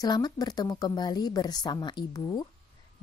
Selamat bertemu kembali bersama Ibu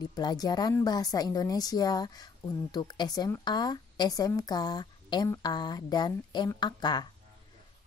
di pelajaran Bahasa Indonesia untuk SMA, SMK, MA, dan MAK.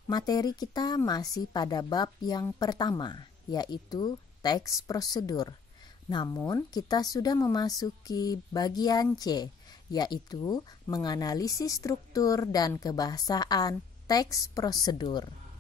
Materi kita masih pada bab yang pertama, yaitu teks prosedur. Namun, kita sudah memasuki bagian C, yaitu menganalisis struktur dan kebahasaan teks prosedur.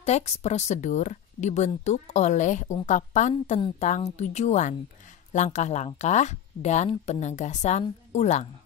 Teks prosedur dibentuk oleh ungkapan tentang tujuan, langkah-langkah, dan penegasan ulang.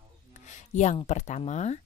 Yang pertama,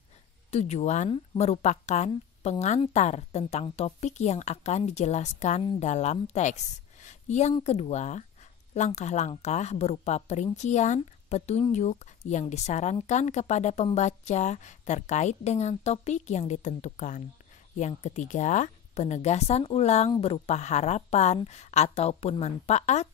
tujuan merupakan pengantar tentang topik yang akan dijelaskan dalam teks. Yang kedua, langkah-langkah berupa perincian, petunjuk yang disarankan kepada pembaca terkait dengan topik yang ditentukan. Yang ketiga, penegasan ulang berupa harapan ataupun manfaat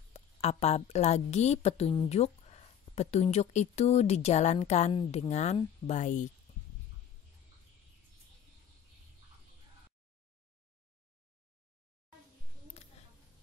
apalagi petunjuk itu dijalankan dengan baik.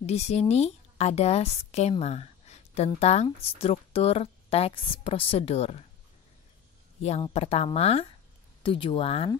Di sini ada skema tentang struktur teks prosedur. Yang pertama, tujuan.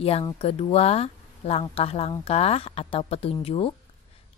Yang kedua, langkah-langkah atau petunjuk.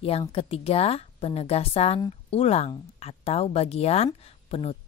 Yang ketiga, penegasan ulang atau bagian penutup.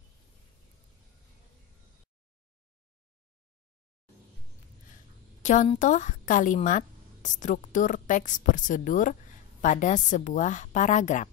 Contoh kalimat struktur teks prosedur pada sebuah paragraf.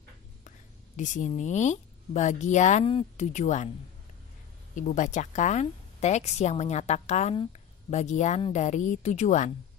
Di sini bagian tujuan. Ibu bacakan teks yang menyatakan bagian dari tujuan.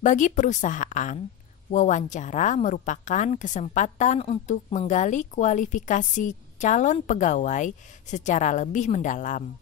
Bagi perusahaan, wawancara merupakan kesempatan untuk menggali kualifikasi calon pegawai secara lebih mendalam,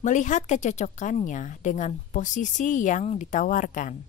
melihat kecocokannya dengan posisi yang ditawarkan,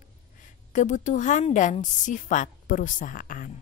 kebutuhan dan sifat perusahaan.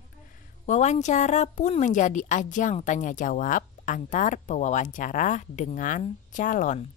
Wawancara pun menjadi ajang tanya jawab antar pewawancara dengan calon.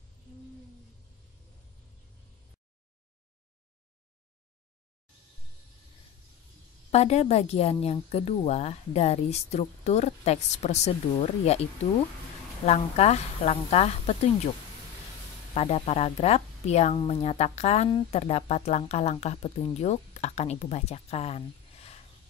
Pada bagian yang kedua dari struktur teks prosedur, yaitu langkah-langkah petunjuk. Pada paragraf yang menyatakan terdapat langkah-langkah petunjuk akan Ibu bacakan.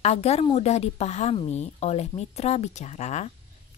Agar mudah dipahami oleh mitra bicara,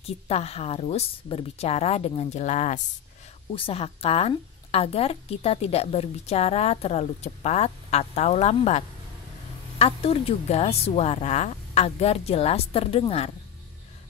kita harus berbicara dengan jelas. Usahakan agar kita tidak berbicara terlalu cepat atau lambat. Atur juga suara agar jelas terdengar.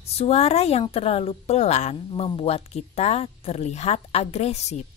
Suara yang terlalu pelan membuat kita terlihat agresif.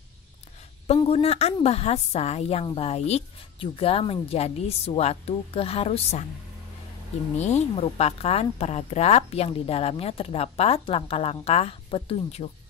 Penggunaan bahasa yang baik juga menjadi suatu keharusan. Ini merupakan paragraf yang di dalamnya terdapat langkah-langkah petunjuk.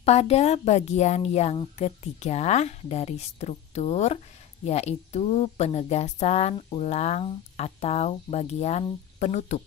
Pada bagian yang ketiga dari struktur, yaitu penegasan ulang atau bagian penutup,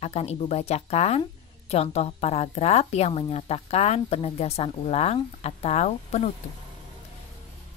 akan Ibu bacakan contoh paragraf yang menyatakan penegasan ulang atau penutup.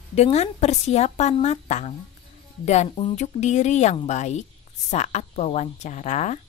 Dengan persiapan matang dan unjuk diri yang baik saat wawancara,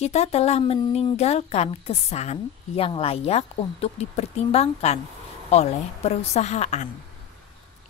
kita telah meninggalkan kesan yang layak untuk dipertimbangkan oleh perusahaan.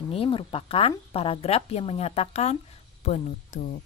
Ini merupakan paragraf yang menyatakan penutup.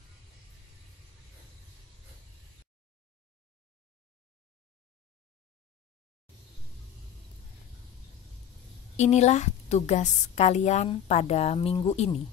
Inilah tugas kalian pada minggu ini.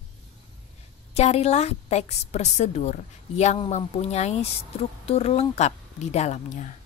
Carilah teks prosedur yang mempunyai struktur lengkap di dalamnya.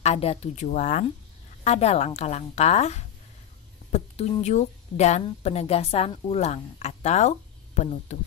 Ada tujuan, ada langkah-langkah, petunjuk, dan penegasan ulang atau penutup.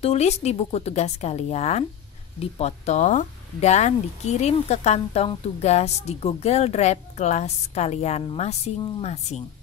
Tulis di buku tugas kalian, dipoto, dan dikirim ke kantong tugas di Google Drive kelas kalian masing-masing.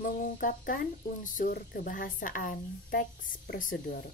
Mengungkapkan unsur kebahasaan teks prosedur.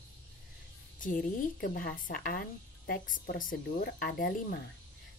Ciri kebahasaan teks prosedur ada 5.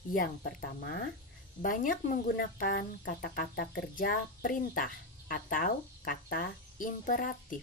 Yang pertama, banyak menggunakan kata-kata kerja perintah atau kata imperatif.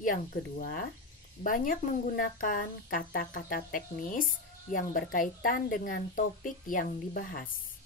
Yang kedua, banyak menggunakan kata-kata teknis yang berkaitan dengan topik yang dibahas.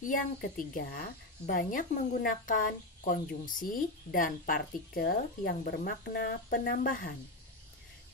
Yang ketiga, banyak menggunakan konjungsi dan partikel yang bermakna penambahan.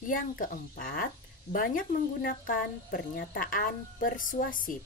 Yang keempat, banyak menggunakan pernyataan persuasif.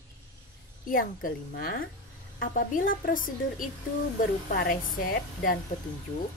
Yang kelima, apabila prosedur itu berupa resep dan petunjuk,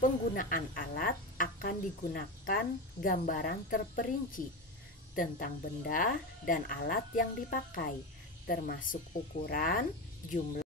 penggunaan alat akan digunakan gambaran terperinci tentang benda dan alat yang dipakai, termasuk ukuran, jumlah.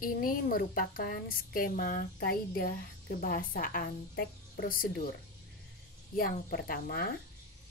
Ini merupakan skema kaidah kebahasaan teks prosedur. Yang pertama,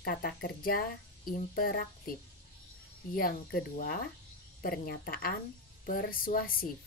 kata kerja imperatif. Yang kedua, pernyataan persuasif.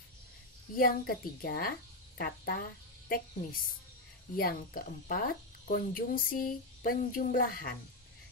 Yang ketiga, kata teknis. Yang keempat, konjungsi penjumlahan.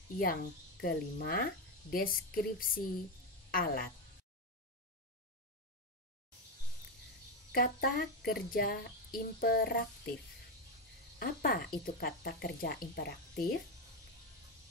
Yang kelima, deskripsi alat. Kata kerja imperatif. Apa itu kata kerja imperatif?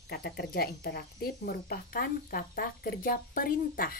Kata kerja imperatif merupakan kata kerja perintah.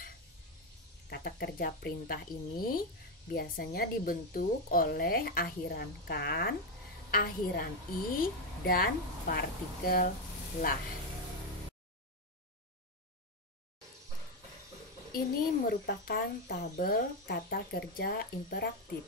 Kata kerja perintah ini biasanya dibentuk oleh akhiran kan, akhiran i, dan partikel lah. Ini merupakan tabel kata kerja imperatif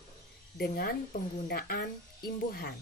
dengan penggunaan imbuhan.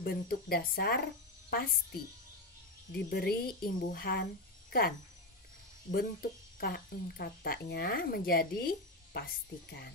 Bentuk dasar pasti, diberi imbuhan kan. Bentuk katanya menjadi pastikan.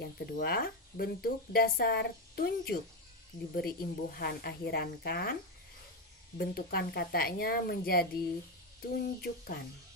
Yang kedua, bentuk dasar tunjuk, diberi imbuhan akhiran kan. Bentukan katanya menjadi tunjukkan.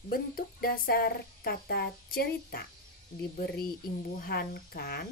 Bentuk dasar kata cerita, diberi imbuhan kan.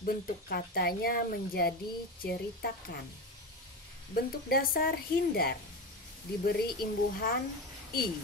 Bentuk katanya menjadi ceritakan. Bentuk dasar hindar, diberi imbuhan i.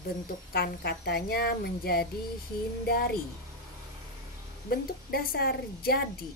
Bentukan katanya menjadi hindari. Bentuk dasar jadi,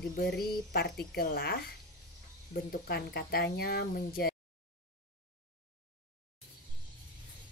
diberi partikel lah. Bentukan katanya menjadi.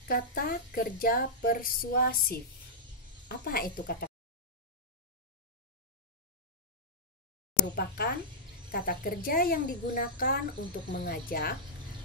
Kata kerja persuasif. Apa itu kata? Merupakan kata kerja yang digunakan untuk mengajak,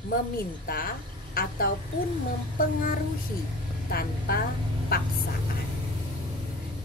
meminta, ataupun mempengaruhi tanpa paksaan.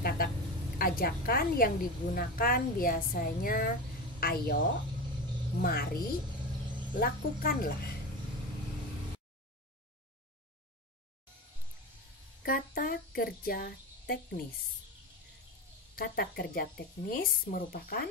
Kata ajakan yang digunakan biasanya ayo, mari, lakukanlah. Kata kerja teknis. Kata kerja teknis merupakan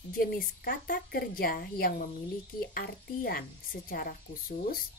jenis kata kerja yang memiliki artian secara khusus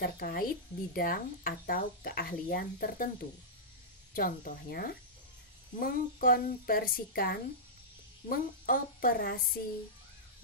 terkait bidang atau keahlian tertentu. Contohnya, mengkonversikan, mengoperasi,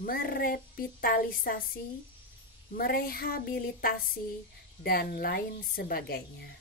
merevitalisasi, merehabilitasi, dan lain sebagainya.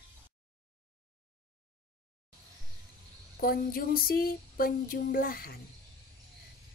Konjungsi penjumlahan.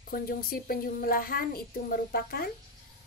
Konjungsi penjumlahan itu merupakan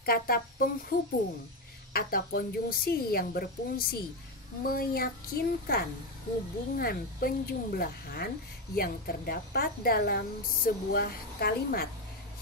kata penghubung atau konjungsi yang berfungsi meyakinkan hubungan penjumlahan yang terdapat dalam sebuah kalimat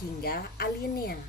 hingga alinea.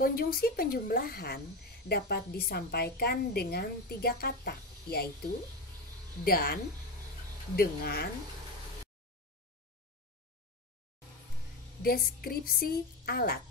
Konjungsi penjumlahan dapat disampaikan dengan 3 kata, yaitu dan, dengan. Deskripsi alat.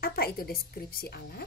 Apa itu deskripsi alat?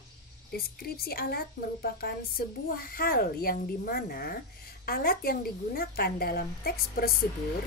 Deskripsi alat merupakan sebuah hal yang dimana alat yang digunakan dalam teks prosedur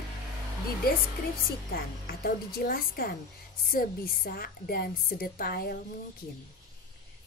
dideskripsikan atau dijelaskan sebisa dan sedetail mungkin.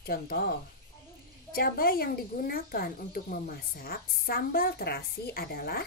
Contoh, cabai yang digunakan untuk memasak sambal terasi adalah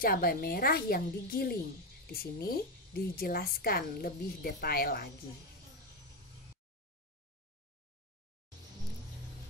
cabai merah yang digiling. Di sini dijelaskan lebih detail lagi.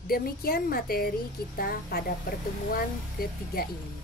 Demikian materi kita pada pertemuan ketiga ini.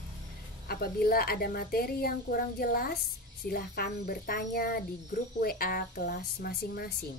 Apabila ada materi yang kurang jelas, silahkan bertanya di grup WA kelas masing-masing.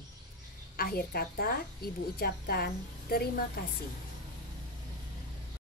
Akhir kata, Ibu ucapkan terima kasih.